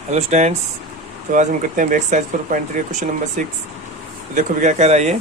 Hello students. तो आज हम करते हैं एक्सरसाइज 4.3 क्वेश्चन नंबर 6। तो देखो भी क्या कह रहा है ये।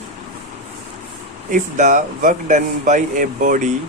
If the work done bye a body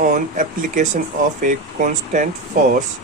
on application of a constant force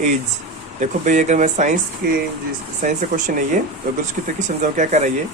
is. देखो भाई, अगर मैं साइंस का क्वेश्चन है ये, तो अगर उसकी तरीके से समझाओ क्या कर रहा है ये।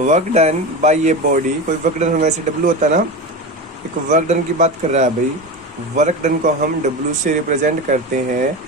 Work done bye a body, कोई वर्क डन हमें ऐसे डब्ल्यू होता है ना, एक वर्क डन की बात कर रहा है भाई। वर्क डन को हम डब्ल्यू से रिप्रेजेंट करते हैं।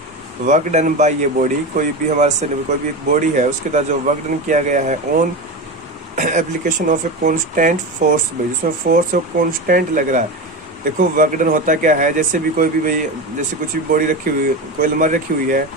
वर्क डन बाय ये बॉडी, कोई भी हमारे शरीर में कोई भी एक बॉडी है, उसके द्वारा जो वर्क डन किया गया है on application of a constant force भाई, जिसमें फोर्स कांस्टेंट लग रहा है। देखो वर्क डन होता क्या है, जैसे भी कोई भी भाई, जैसे कुछ भी बॉडी रखी हुई है, कोई अलमारी रखी हुई है,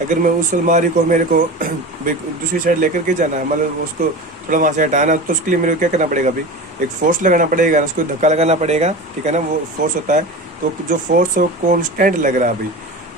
अगर मैं उस अलमारी को मेरे को भाई दूसरी साइड लेकर के जाना है, मतलब उसको थोड़ा वहाँ से हटाना, तो उसके लिए मेरे को क्या करना पड़ेगा भाई, एक फोर्स लगाना पड़ेगा, उसको धक्का लगाना पड़ेगा, ठीक है ना, वो फोर्स होता है। तो जो फोर्स है वो कांस्टेंट लग रहा है भाई।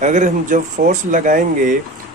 अगर हम जब फोर्स लगाएंगे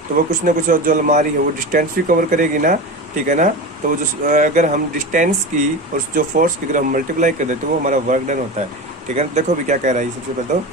तो वो कुछ ना कुछ जो अलमारी है वो डिस्टेंस भी कवर करेगी ना, ठीक है ना। तो जो अगर हम डिस्टेंस की और जो फोर्स की अगर हम मल्टीप्लाई कर देते तो वो हमारा वर्क डन होता है, ठीक है ना। देखो भी क्या कह रहा है सबसे पहले तो,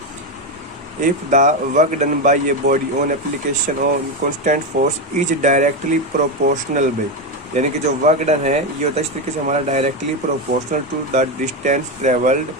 if the work done bye a body on application on constant force is directly proportional by, यानी कि जो वर्क डन है ये होता है इस तरीके से हमारा directly proportional to the distance travelled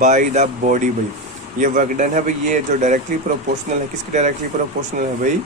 by the body बाई। ये वर्क डन है भाई, ये जो डायरेक्टली प्रोपोर्शनल है, किसके डायरेक्टली प्रोपोर्शनल है भाई,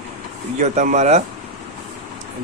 ये होता है हमारा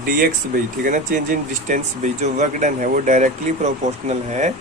dx भाई, ठीक है ना, चेंज इन डिस्टेंस भाई। जो वर्क डन है वो डायरेक्टली प्रोपोर्शनल है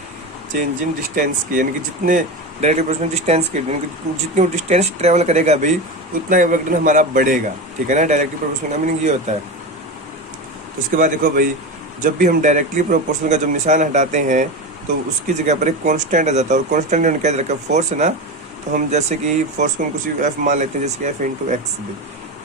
चेंज इन डिस्टेंस की, यानी कि जितने डायरेक्टली प्रोपोर्शनल डिस्टेंस के, यानी कि जितनी वो डिस्टेंस ट्रेवल करेगा भाई उतना ये वर्क डन हमारा बढ़ेगा, ठीक है ना। डायरेक्टली प्रोपोर्शनल का मीनिंग ये होता है। तो उसके बाद देखो भाई, जब भी हम डायरेक्टली प्रोपोर्शनल का जब निशान हटाते हैं तो उसकी जगह पर एक कांस्टेंट आ जाता है, और कांस्टेंट ने क्या रखा, फोर्स है ना। तो हम जैसे कि फोर्स को हम कुछ एफ मान लेते हैं, जैसे कि एफ इंटू एक्स भी।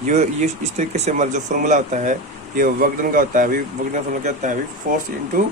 ये इस तरीके से हमारा जो फॉर्मूला होता है ये वर्क डन का होता है भाई। वर्क डन फॉर्मूला क्या होता है भाई, फोर्स इंटू।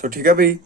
तो ठीक है भाई,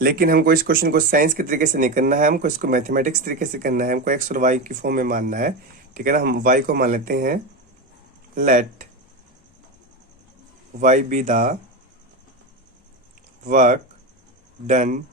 लेकिन हमको इस क्वेश्चन को साइंस के तरीके से नहीं करना है, हमको इसको मैथमेटिक्स तरीके से करना है। हमको एक्स और वाई की फॉर्म में मानना है, ठीक है ना। हम वाई को मान लेते हैं, let y be the work done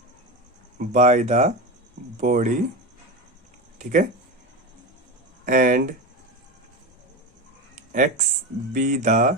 by the body, ठीक है, and x be the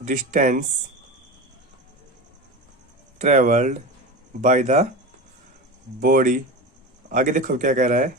distance travelled by the body. आगे देखो क्या कह रहा है,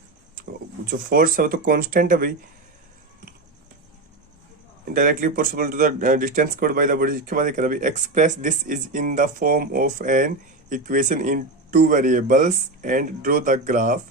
जो फोर्स है वो तो कांस्टेंट है भाई, directly proportional to the distance covered by the body. इसके बाद कह रहा है express this is in the form of an equation in two variables and draw the graph.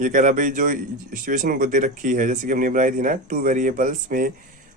ये कह रहा भाई जो सिचुएशन हमको दे रखी है, जैसे कि हमने बनाई थी ना, टू वेरिएबल्स में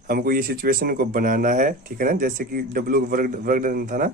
हमको ये सिचुएशन को बनाना है, ठीक है ना। जैसे कि डब्ल्यू वर्क डन था ना,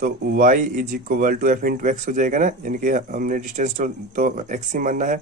तो y is equal to f into x हो जाएगा ना, यानी कि हमने डिस्टेंस तो x ही मानना है।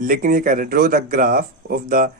लेकिन ये कह रहा है draw the graph of the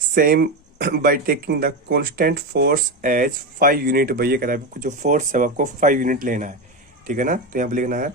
same by taking the constant force as 5 unit. भाई ये कह रहा है जो फोर्स है आपको 5 यूनिट लेना है, ठीक है ना। तो यहाँ पे लिखना है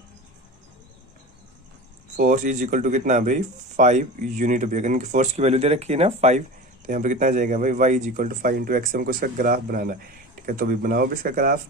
फोर्स इज इक्वल टू कितना भाई, 5 यूनिट। यानी कि फोर्स की वैल्यू दे रखी है ना 5, तो यहाँ पे कितना आ जाएगा भाई, y is equal to 5 into x. हमको इसका ग्राफ बनाना है, ठीक है। तो अभी बनाओ भी इसका ग्राफ।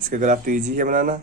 इसका ग्राफ तो ईजी है बनाना,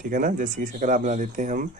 ठीक है ना। जैसे कि इसका ग्राफ बना देते हैं हम,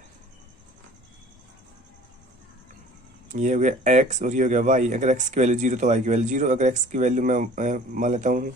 ये हो गया एक्स और ये हो गया वाई। अगर एक्स की वैल्यू 0 तो वाई की वैल्यू 0। अगर एक्स की वैल्यू मैं मान लेता हूँ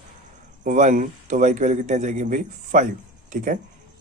1, तो वाई की वैल्यू कितनी आ जाएगी भाई 5, ठीक है।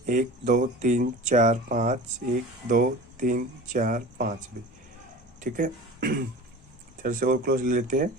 1 2 3 4 5, 1 2 3 4 5 भी, ठीक है। थोड़ा से और क्लोज ले लेते हैं,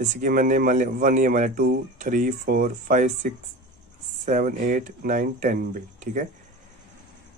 जैसे कि मैंने मान लिया 1, ये मान 2 3 4 5 6 7 8 9 10 भी, ठीक है।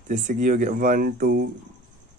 जैसे कि हो गया 1 2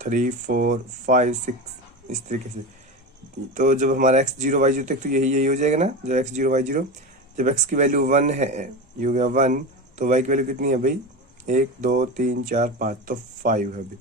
3 4 5 6 इस तरीके से। तो जब हमारा एक्स 0 वाई 0 तक, तो यही यही हो जाएगा ना, जब एक्स 0 वाई 0। जब एक्स की वैल्यू 1 है, ये हो गया 1, तो वाई की वैल्यू कितनी है भाई, 1 2 3 4 5, तो 5 है भाई।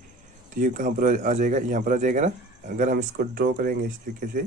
तो ये कहाँ पर आ जाएगा, यहाँ पर आ जाएगा ना। अगर हम इसको ड्रॉ करेंगे इस तरीके से,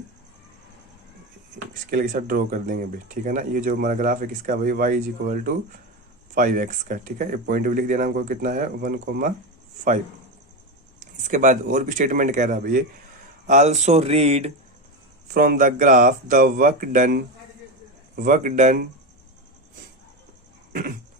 स्केल के साथ ड्रॉ कर देंगे भाई, ठीक है ना। ये जो हमारा ग्राफ है किसका भाई, Y is equal to 5x का, ठीक है। ये पॉइंट भी लिख देना हमको, कितना है 1,5। इसके बाद और भी स्टेटमेंट कह रहा है भाई, also read from the graph the work done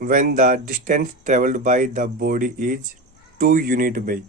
when the distance travelled by the body is 2 unit भाई।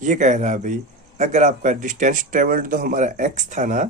ये कह रहा है भाई, अगर आपका डिस्टेंस ट्रेवल्ड तो हमारा x था ना,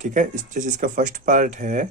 ठीक है, इस जैसे इसका फर्स्ट पार्ट है,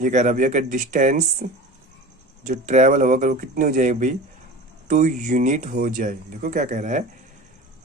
ये कह रहा भैया कि डिस्टेंस जो ट्रेवल होगा अगर वो कितनी हो जाएगी भाई, 2 यूनिट हो जाए। देखो क्या कह रहा है,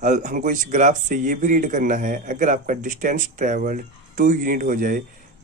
हमको इस ग्राफ से ये भी रीड करना है, अगर आपका डिस्टेंस ट्रेवल्ड 2 यूनिट हो जाए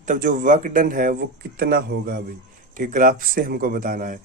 तब जो वर्क डन है वो कितना होगा भाई, ठीक है, ग्राफ से हमको बताना है।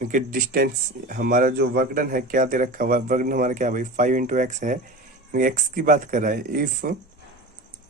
क्योंकि डिस्टेंस हमारा जो वर्क डन है क्या दे रखा है, वर्क डन हमारा क्या भाई 5 इंटू एक्स है, क्योंकि एक्स की बात कर रहा है। If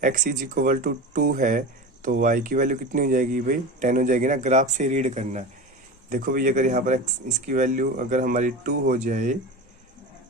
x is equal to 2 है तो वाई की वैल्यू कितनी हो जाएगी भाई, 10 हो जाएगी ना, ग्राफ से रीड करना है। देखो भाई अगर यहाँ पर एक्स इसकी वैल्यू अगर हमारी 2 हो जाए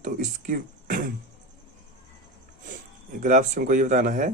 तो इसकी ग्राफ से हमको ये बताना है,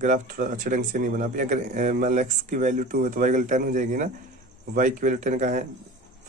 ग्राफ थोड़ा अच्छे ढंग से नहीं बना पाए। अगर मान लो एक्स की वैल्यू 2 है तो वाई की वैल्यू 10 हो जाएगी ना, वाई की वैल्यू 10 कहाँ है,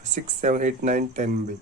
6 7 8 9 10 भाई,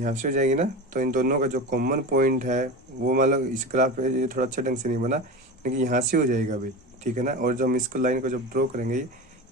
यहाँ से हो जाएगी ना। तो इन दोनों का जो कॉमन पॉइंट है वो मतलब इस ग्राफ पे ये थोड़ा अच्छा ढंग से नहीं बना, लेकिन यहाँ से हो जाएगा भाई, ठीक है ना। और जब हम इसको लाइन को जब ड्रॉ करेंगे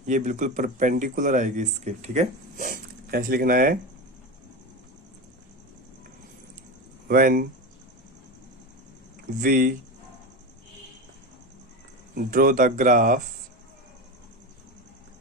ये बिल्कुल परपेंडिकुलर आएगी इसके, ठीक है। कैसे लिखना है, when we draw the graph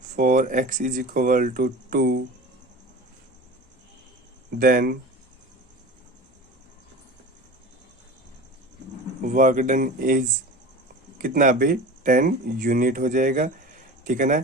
for x is equal to 2, then work done is कितना भी 10 यूनिट हो जाएगा, ठीक है ना।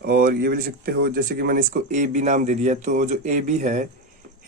और ये भी लिख सकते हो, जैसे कि मैंने इसको ए बी नाम दे दिया, तो जो ए बी है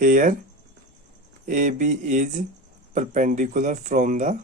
here A B is perpendicular from the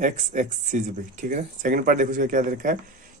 x axis भी, ठीक है ना। सेकंड पार्ट देखो इसका क्या दे रखा है,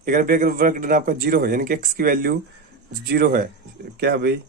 अगर वर्क डन आपका 0 है यानी कि एक्स की वैल्यू 0 है, क्या भाई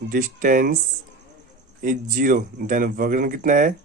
distance is 0, then work done कितना है,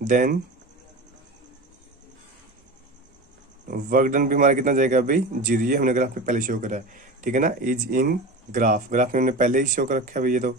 देन वर्क डन भी हमारा कितना जाएगा भाई 0, ये हमने ग्राफ पे पहले शो करा है, ठीक है ना। इज इन ग्राफ, ग्राफ में हमने पहले ही शो कर रखा है भाई ये तो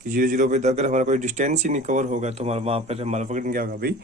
0 पे, तो अगर हमारा कोई डिस्टेंस ही नहीं कवर होगा तो हमारा वहाँ पर हमारा वर्क डन क्या होगा भाई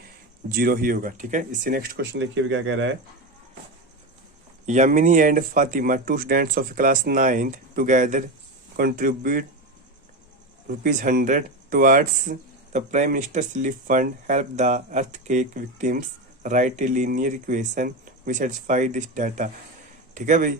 0 ही होगा, ठीक है। इससे नेक्स्ट क्वेश्चन देखिए क्या कह रहा है, Yamini and Fatima 2 students of class 9th together contribute ₹100 towards the prime ministers relief fund, help the earthquake victims, right a linear equation v satisfy this data, ठीक है भाई।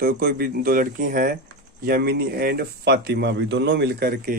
तो कोई भी 2 लड़की हैं यामिनी एंड फातिमा भी, दोनों मिलकर के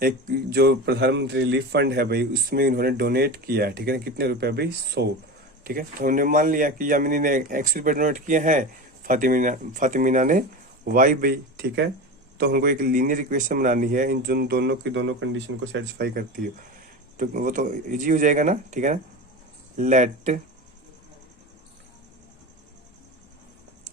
एक जो प्रधानमंत्री रिलीफ फंड है भाई उसमें इन्होंने डोनेट किया है, ठीक है ना। कितने रुपए भाई 100, ठीक है। तो हमने मान लिया कि यामिनी ने x रुपये डोनेट किए हैं, फातिमीना ने y भाई, ठीक है। तो हमको एक लीनियर इक्वेशन बनानी है इन जिन दोनों की दोनों कंडीशन को सेटिस्फाई करती है, तो वो तो इजी हो जाएगा ना, ठीक है ना। लेट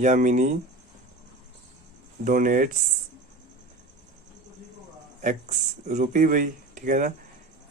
यामिनी डोनेट्स x रुपये भाई, ठीक है ना,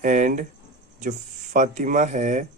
एंड जो फातिमा है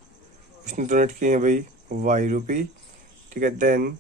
उसने डोनेट किए हैं भाई y रुपये, ठीक है। Then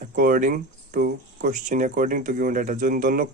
according to question, according to given data, जो इन दोनों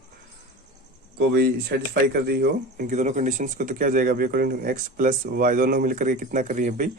को भाई सेटिस्फाई कर रही हो इनकी दोनों कंडीशंस को, तो क्या हो जाएगा भाई according to x plus y दोनों मिलकर के कितना कर रही है भाई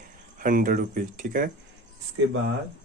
100 रुपये, ठीक है। इसके बाद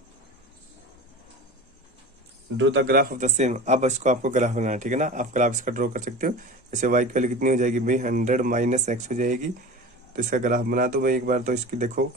draw the graph of the same, अब इसको आपको ग्राफ बनाना है, ठीक है ना। आप ग्राफ इसका ड्रॉ कर सकते हो, जैसे y की वैल्यू कितनी हो जाएगी भाई 100 माइनस x हो जाएगी, तो इसका ग्राफ बना दो भाई एक बार। तो इसकी देखो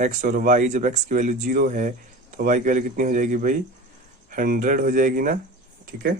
x और y, जब x की वैल्यू 0 है तो y की वैल्यू कितनी हो जाएगी भाई 100 हो जाएगी ना, ठीक है।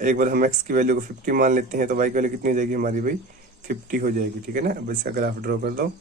एक बार हम x की वैल्यू को 50 मान लेते हैं तो y की वैल्यू कितनी हो जाएगी हमारी भाई 50 हो जाएगी, ठीक है ना। अब इसका ग्राफ ड्रॉ कर दो,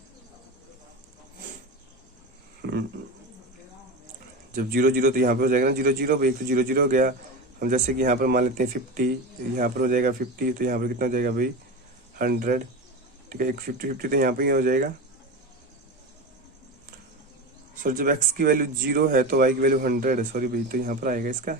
जब 0 0 तो यहाँ पे हो जाएगा ना 0 0 भाई, तो 0 0 हो गया। हम जैसे कि यहाँ पर मान लेते हैं 50, यहाँ पर हो जाएगा 50, तो यहाँ पर कितना हो जाएगा भाई 100, ठीक है। एक 50 50 तो यहाँ पे ही हो जाएगा। सर जब x की वैल्यू 0 है तो y की वैल्यू 100 है, सॉरी भाई, तो यहाँ पर आएगा इसका,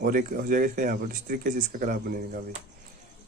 और एक हो जाएगा इसका यहाँ पर। इस तरीके से इसका ग्राफ बनेगा भाई,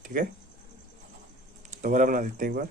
ठीक है। दोबारा बना देते हैं एक बार।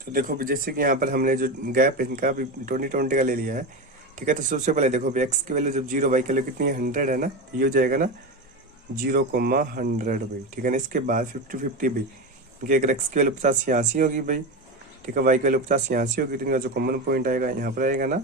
तो देखो जैसे कि यहाँ पर हमने जो गैप इनका भी 20 का ले लिया है, ठीक है। तो सबसे पहले देखो भाई x की वैल्यू जब 0, y की वैल्यू कितनी है 100 है ना, ये हो जाएगा ना 0,100 भाई, ठीक है ना। इसके बाद 50 50 भाई, क्योंकि अगर x की वैल्यू 50 86 होगी भाई, ठीक है, y की वैल्यू 50 86 होगी, तो इनका जो कॉमन पॉइंट आएगा यहाँ पर आएगा ना,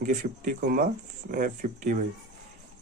कि 50, भाई।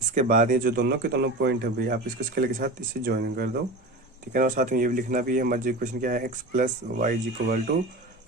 इसके बाद ये जो दोनों के दोनों पॉइंट है भाई, आप इसको स्केल के साथ इसे ज्वाइन कर दो, ठीक है ना। और साथ में ये भी लिखना भी है, हमारा क्वेश्चन क्या है, x + y =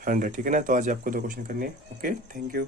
100, ठीक है ना। तो आज आपको 2 क्वेश्चन करने हैं। Okay, thank you.